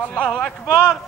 الله الله اكبر.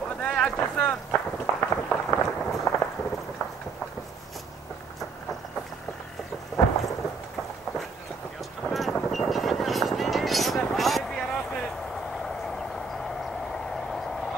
خذها يا الجسر.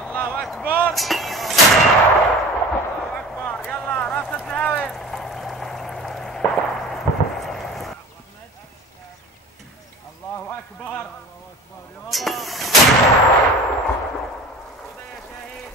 الله اكبر. الله اكبر. يلا راس الهاوي. الله اكبر. يلا خذها يا شهيد.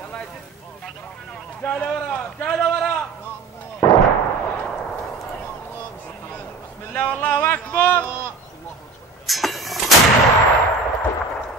يلا يا جسر. تعال ورا تعال ورا. بسم الله والله اكبر.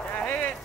شهيد.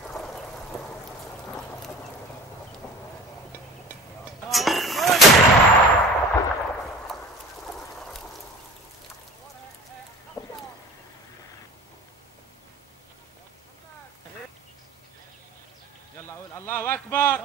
يلا قول الله اكبر.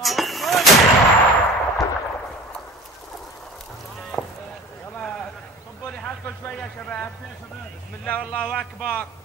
يلا صبوا لي حالكم شوي يا شباب. بسم الله والله اكبر.